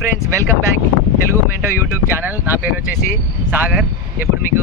Friends, welcome back Telugu మెంటో YouTube channel. నా పేరు వచ్చేసి సాగర్. ఇప్పుడు మీకు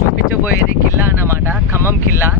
చూపించబోయేది కిల్లా అన్నమాట, ఖమ్మం కిల్లా.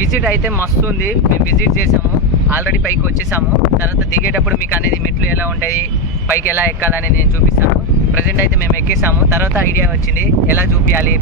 విజిట్ అయితే మస్తు ఉంది. మేము విజిట్ చేసాము, ఆల్రెడీ పైకి వచ్చేసాము. తర్వాత దిగేటప్పుడు మీకు అనేది మెట్లు ఎలా ఉంటాయి, పైకి ఎలా ఎక్కాలని నేను చూపిస్తాను. ప్రజెంట్ అయితే మేము ఎక్కేసాము. తర్వాత ఐడియా వచ్చింది ఎలా చూపించాలి,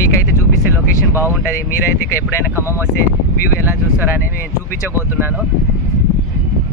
మీకైతే చూపిస్తే లొకేషన్ బాగుంటుంది, మీరైతే ఎప్పుడైనా ఖమ్మం వస్తే వ్యూ ఎలా చూస్తారని నేను చూపించబోతున్నాను.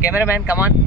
కెమెరామ్యాన్ కమాన్,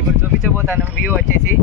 ఇప్పుడు చూపించబోతాను వ్యూ వచ్చేసి.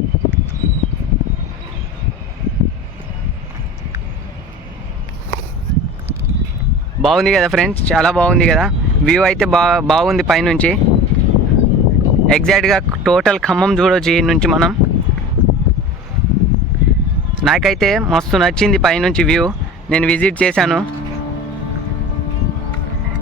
బాగుంది కదా ఫ్రెండ్స్, చాలా బాగుంది కదా వ్యూ అయితే. బాగుంది పైనుంచి. ఎగ్జాక్ట్గా టోటల్ ఖమ్మం చూడొచ్చు ఈ నుంచి మనం. నాకైతే మస్తు నచ్చింది పైనుంచి వ్యూ. నేను విజిట్ చేశాను.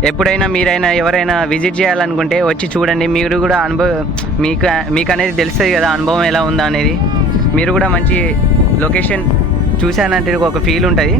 ఎప్పుడైనా మీరైనా ఎవరైనా విజిట్ చేయాలనుకుంటే వచ్చి చూడండి. మీరు కూడా మీకు అనేది తెలుస్తుంది కదా అనుభవం ఎలా ఉందా అనేది. మీరు కూడా మంచి లొకేషన్ చూశానంటే ఒక ఫీల్ ఉంటుంది.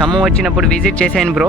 ఖమ్మం వచ్చినప్పుడు విజిట్ చేశాను బ్రో.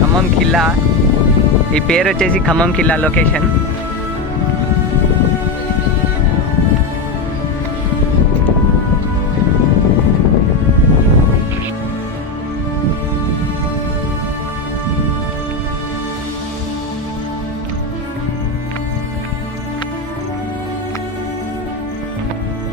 ఖమ్మం కిల్లా, ఈ పేరు వచ్చేసి ఖమ్మం కిల్లా లొకేషన్.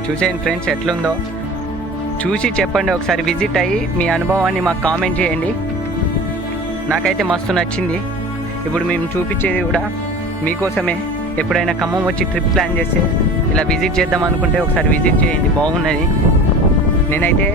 చూసేయండి ఫ్రెండ్స్ ఎట్లుందో, చూసి చెప్పండి. ఒకసారి విజిట్ అయ్యి మీ అనుభవాన్ని మాకు కామెంట్ చేయండి. నాకైతే మస్తు నచ్చింది. ఇప్పుడు మేము చూపించేది కూడా మీకోసమే. ఎప్పుడైనా ఖమ్మం వచ్చి ట్రిప్ ప్లాన్ చేస్తే ఇలా విజిట్ చేద్దాం అనుకుంటే ఒకసారి విజిట్ చేయండి, బాగున్నది. నేనైతే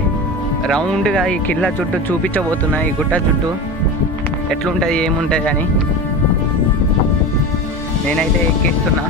రౌండ్గా ఈ కిల్లా చుట్టూ చూపించబోతున్నా, ఈ గుట్ట చుట్టూ ఎట్లుంటుంది ఏముంటుంది అని. నేనైతే ఎక్కిస్తున్నా.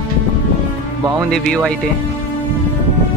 బాగుంది వ్యూ అయితే.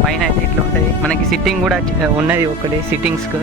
పైన అయితే ఇట్లా ఉంటుంది. మనకి సిట్టింగ్ కూడా ఉన్నది ఒకటి, సిట్టింగ్స్కి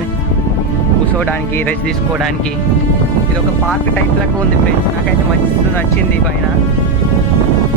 కూర్చోవడానికి, రెస్ట్ తీసుకోవడానికి. ఇది ఒక పార్క్ టైప్ లాగా ఉంది ఫ్రెండ్స్. నాకైతే మస్తు నచ్చింది. పైన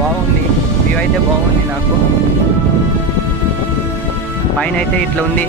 బాగుంది వ్యూ అయితే, బాగుంది నాకు. పైన అయితే ఇట్లా ఉంది.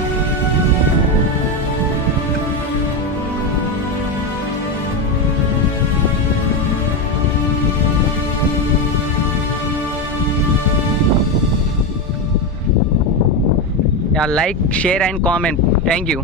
Like, share and comment. Thank you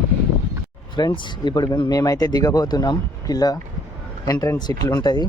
friends. ఇప్పుడు మేమైతే దిగబోతున్నాం. కిల్లా ఎంట్రన్స్ ఇట్లుంటుంది.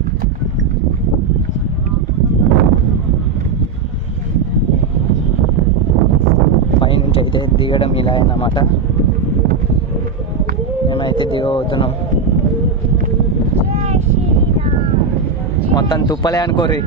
పైనుంచి అయితే దిగడం ఇలా అన్నమాట. మేమైతే దిగబోతున్నాం. మొత్తం తుప్పలే అనుకోర్రి.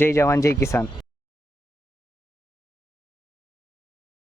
జై జవాన్ జై కిసాన్.